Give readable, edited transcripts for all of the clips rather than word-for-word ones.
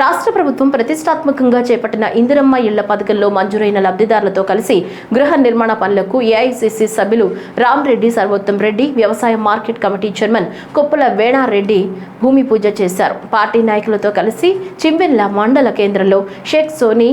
రాష్ట్ర ప్రభుత్వం ప్రతిష్టాత్మకంగా చేపట్టిన ఇందిరమ్మ ఇళ్ల పథకంలో మంజూరైన లబ్ధిదారులతో కలిసి గృహ నిర్మాణ పనులకు ఏఐసిసి సభ్యులు రామ్రెడ్డి సర్వోత్తం రెడ్డి, వ్యవసాయ market committee chairman Koppula Venareddy భూమి పూజ చేశారు. పార్టీ నాయకులతో కలిసి చింబెన్ల మండల కేంద్రంలో షేక్ సోనీ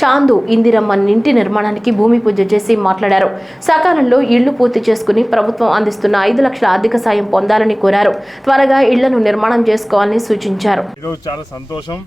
చాందు ఇందిరమ్మ ఇంటి నిర్మాణానికి భూమి పూజ చేసి మాట్లాడారు. సకాలంలో ఇళ్లు పూర్తి చేసుకుని ప్రభుత్వం అందిస్తున్న 5 లక్షల ఆర్థిక సాయం పొందాలని కోరారు. త్వరగా ఇళ్లను నిర్మాణం చేసుకోవాలని సూచించారు. ఈరోజు చాలా సంతోషం,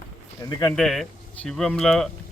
ఎందుకంటే శివంల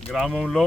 గ్రామంలో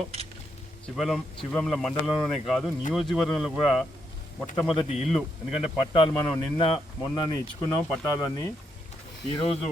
శివంల మండలంలోనే కాదు నియోజకవర్గంలో కూడా మొట్టమొదటి ఇల్లు. ఎందుకంటే పట్టాలు మనం నిన్న మొన్ననే ఇచ్చుకున్నాం పట్టాలన్నీ. ఈరోజు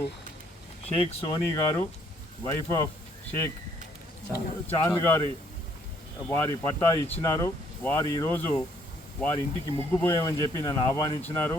షేక్ సోనీ గారు, వైఫ్ ఆఫ్ షేక్ చాంద్ గారి వారి పట్టా ఇచ్చినారు. వారు ఈరోజు వారి ఇంటికి ముగ్గుపోయామని చెప్పి నన్ను ఆహ్వానించినారు.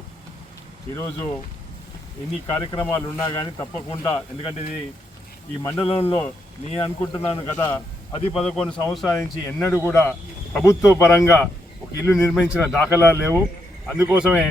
ఈరోజు ఎన్ని కార్యక్రమాలు ఉన్నా కానీ తప్పకుండా, ఎందుకంటే ఇది ఈ మండలంలో నేను అనుకుంటున్నాను గత 10-11 సంవత్సరాల నుంచి ఎన్నడూ కూడా ప్రభుత్వ పరంగా ఒక ఇల్లు నిర్మించిన దాఖలాలు లేవు. అందుకోసమే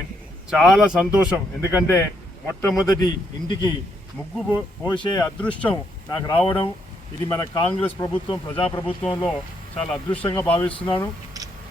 చాలా సంతోషం, ఎందుకంటే మొట్టమొదటి ఇంటికి ముగ్గు పోసే అదృష్టం నాకు రావడం ఇది మన కాంగ్రెస్ ప్రభుత్వం, ప్రజాప్రభుత్వంలో చాలా అదృష్టంగా భావిస్తున్నాను.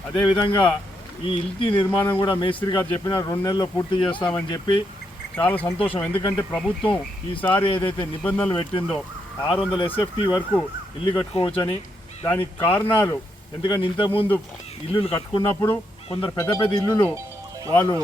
అదేవిధంగా ఈ ఇంటి నిర్మాణం కూడా మేస్త్రి గారు చెప్పిన 2 నెలల్లో పూర్తి చేస్తామని చెప్పి చాలా సంతోషం. ఎందుకంటే ప్రభుత్వం ఈసారి ఏదైతే నిబంధనలు పెట్టిందో 600 SFT వరకు ఇల్లు కట్టుకోవచ్చని, దానికి కారణాలు ఎందుకంటే ఇంతకుముందు ఇల్లులు కట్టుకున్నప్పుడు కొందరు పెద్ద పెద్ద ఇల్లులు వాళ్ళు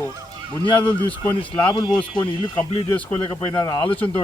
బునియాదులు తీసుకొని స్లాబులు పోసుకొని ఇల్లు కంప్లీట్ చేసుకోలేకపోయిన ఆలోచనతో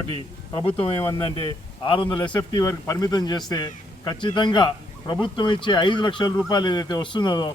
ప్రభుత్వం ఏమందంటే 600 SFT వరకు పరిమితం చేస్తే ఖచ్చితంగా ప్రభుత్వం ఇచ్చే 5 లక్షల రూపాయలు ఏదైతే వస్తున్నదో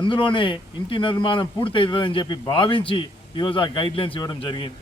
అందులోనే ఇంటి నిర్మాణం పూర్తవుతుందని చెప్పి భావించి ఈరోజు ఆ గైడ్లైన్స్ ఇవ్వడం జరిగింది.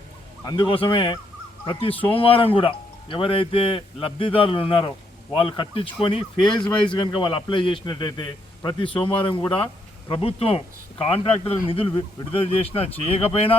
అందుకోసమే ప్రతి సోమవారం కూడా ఎవరైతే లబ్ధిదారులు ఉన్నారో వాళ్ళు కట్టించుకొని ఫేజ్ వైజ్ కనుక వాళ్ళు అప్లై చేసినట్టయితే ప్రతి సోమవారం కూడా ప్రభుత్వం కాంట్రాక్టర్లకు నిధులు విడుదల చేసినా చేయకపోయినా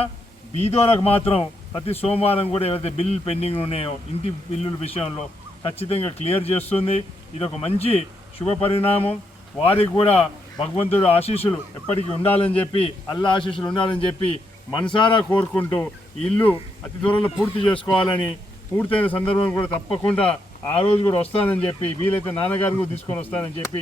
బీదోలకు మాత్రం ప్రతి సోమవారం కూడా ఏవైతే బిల్లులు పెండింగ్ ఉన్నాయో ఇంటి బిల్లుల విషయంలో ఖచ్చితంగా క్లియర్ చేస్తుంది. ఇది ఒక మంచి శుభ పరిణామం. వారికి కూడా భగవంతుడు ఆశీస్సులు ఎప్పటికీ ఉండాలని చెప్పి, అల్లా ఆశీస్సులు ఉండాలని చెప్పి మనసారా కోరుకుంటూ ఇల్లు అతి త్వరలో పూర్తి చేసుకోవాలని, పూర్తయిన సందర్భం కూడా తప్పకుండా ఆ రోజు కూడా వస్తానని చెప్పి, వీలైతే నాన్నగారిని కూడా తీసుకొని వస్తానని చెప్పి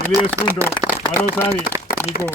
తెలియజేసుకుంటూ మరోసారి మీకు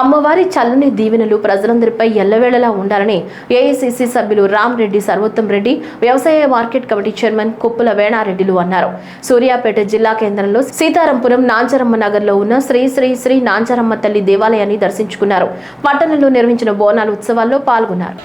అమ్మవారి చల్లని దీవెనలు ప్రజలందరిపై ఎల్లవేళలా ఉండాలని ఏఐసిసి సభ్యులు రామ్రెడ్డి సర్వోత్తం రెడ్డి, వ్యవసాయ మార్కెట్ కమిటీ చైర్మన్ కొప్పుల వేణారెడ్డిలు అన్నారు. సూర్యాపేట జిల్లా కేంద్రంలో సీతారాంపురం నాంచరమ్మ నగర్లో ఉన్న శ్రీ శ్రీ శ్రీ నాంచరమ్మ తల్లి దేవాలయాన్ని దర్శించుకున్నారు. పట్టణంలో నిర్వహించిన బోనాల ఉత్సవాల్లో పాల్గొన్నారు.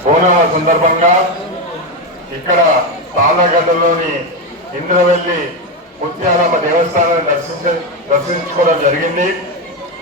దర్శించుకోవడం జరిగింది.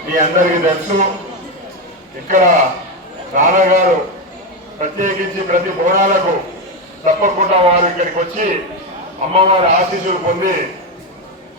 మీ అందరికీ తెలుసు, ఇక్కడ నాన్నగారు ప్రత్యేకించి ప్రతి బోనాలకు తప్పకుండా వారు ఇక్కడికి వచ్చి అమ్మవారి ఆశీస్సులు పొంది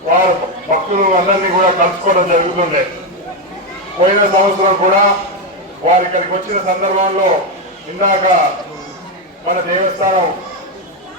వారు భక్తులు అందరినీ కూడా కలుసుకోవడం జరుగుతుండే. పోయిన సంవత్సరం కూడా వారు ఇక్కడికి వచ్చిన సందర్భంలో ఇందాక మన దేవస్థానం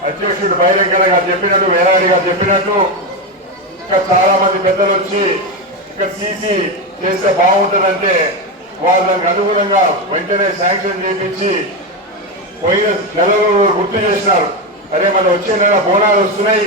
అధ్యక్షుడు బహిరంగ గారు చెప్పినట్టు, వేరాడి గారు చెప్పినట్టు ఇక్కడ చాలా మంది పెద్దలు వచ్చి ఇక్కడ సీసీ చేస్తే బాగుంటుందంటే వాళ్ళకి అనుగుణంగా వెంటనే శాంక్షన్ చేయించి పోయిన నెలలో గుర్తు చేసినారు. అరే మన వచ్చే నెల బోనాలు వస్తున్నాయి,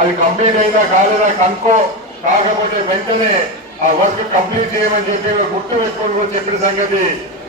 అది కంప్లీట్ అయిందా కాలేదా కనుక్కో, కాకపోతే వెంటనే ఆ వర్క్ కంప్లీట్ చేయమని చెప్పి గుర్తు పెట్టుకొని కూడా చెప్పిన సంగతి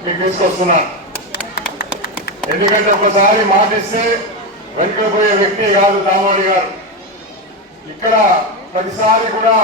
మీకు తీసుకొస్తున్నా. ఎందుకంటే ఒకసారి మాటిస్తే వెనుకపోయే వ్యక్తి కాదు దామోడి గారు. ఇక్కడ ప్రతిసారి కూడా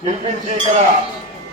పిలిపించి ఇక్కడ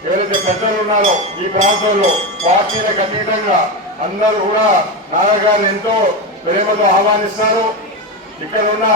ఎవరైతే పెద్దలు ఉన్నారో ఈ ప్రాంతంలో పార్టీలకు అతీతంగా అందరూ కూడా నాన్నగారిని ఎంతో ప్రేమతో ఆహ్వానిస్తారు. ఇక్కడ ఉన్న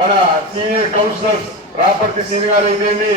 మన సీనియర్ కౌన్సిలర్స్ రాపర్తి శ్రీని గారు అయితేంది,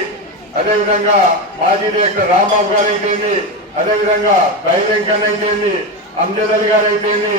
అదేవిధంగా మాజీ డైరెక్టర్ రాంబాబు గారు అయితేంది, అదేవిధంగా బైలెంకన్ అయితేంది, అంజద్ అలీ గారు అయితేంది,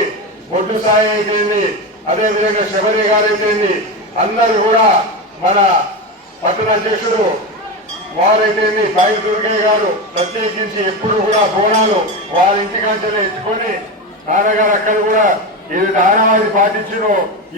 బొడ్డు సాయి అయితేంది, అదేవిధంగా శబరి గారు అయితేంది, అందరూ కూడా మన పట్టణ అధ్యక్షుడు వారైతే బాయి దుర్గయ్య గారు ప్రత్యేకించి ఎప్పుడు కూడా బోనాలు వారి ఇంటికంచెలే ఎత్తుకొని నాన్నగారు అక్కడ కూడా ఇది ఆనవాయితీ పాటించిన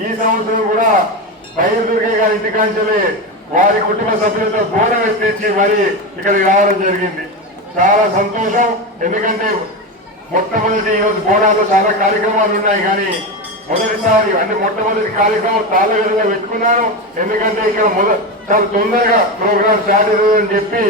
ఈ సంవత్సరం కూడా బాయి దుర్గయ్య గారి ఇంటికంచెలే వారి కుటుంబ సభ్యులతో బోనం ఎత్తించి మరి ఇక్కడికి రావడం జరిగింది. చాలా సంతోషం, ఎందుకంటే మొట్టమొదటి ఈరోజు బోనాల్లో చాలా కార్యక్రమాలు ఉన్నాయి, కానీ మొదటిసారి అంటే మొట్టమొదటి కార్యక్రమం తాళ్ళగడ్డలో పెట్టుకున్నాను. ఎందుకంటే ఇక్కడ చాలా తొందరగా ప్రోగ్రామ్ స్టార్ట్ అవుతుందని చెప్పి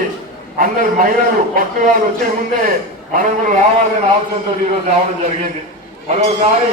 అందరు మహిళలు భక్తులు వచ్చే ముందే మనం కూడా రావాలనే ఆలోచనతో ఈరోజు రావడం జరిగింది. మరోసారి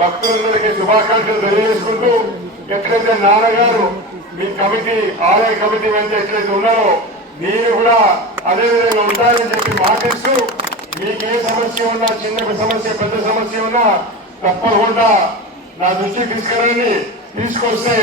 భక్తులందరికీ శుభాకాంక్షలు తెలియజేసుకుంటూ ఎట్లయితే నాన్నగారు మీ కమిటీ ఆలయ కమిటీ వెంట ఎట్లయితే ఉన్నారో మీరు కూడా అదే విధంగా ఉంటారని చెప్పి మాటిస్తూ మీకు ఏ సమస్య ఉన్నా, చిన్న సమస్య పెద్ద సమస్య ఉన్నా తప్పకుండా నా దృష్టికి తీసుకొస్తే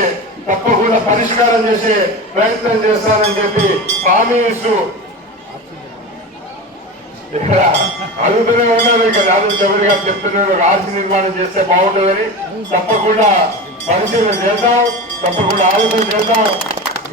తప్పకుండా పరిష్కారం చేసే ప్రయత్నం చేస్తానని చెప్పి హామీ ఇస్తూ ఇక్కడ అడుగుతూనే ఉన్నారు. ఇక్కడ రాజు చౌదరి గారు చెప్తున్నారు ఆర్చి నిర్మాణం చేస్తే బాగుంటుందని. తప్పకుండా పరిశీలన చేద్దాం, తప్పకుండా ఆలోచన చేద్దాం.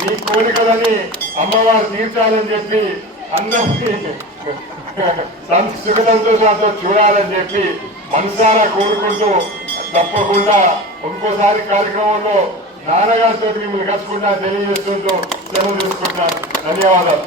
మీ కోరికలని అమ్మవారు తీర్చాలని చెప్పి అందరినీ సుఖ సంతోషాలతో చూడాలని చెప్పి మనసారా కోరుకుంటూ తప్పకుండా ఇంకోసారి కార్యక్రమంలో నాన్నగారితో మిమ్మల్ని కలుసుకుంటా తెలియజేస్తుంటూ సెలవు తీసుకుంటాను. ధన్యవాదాలు.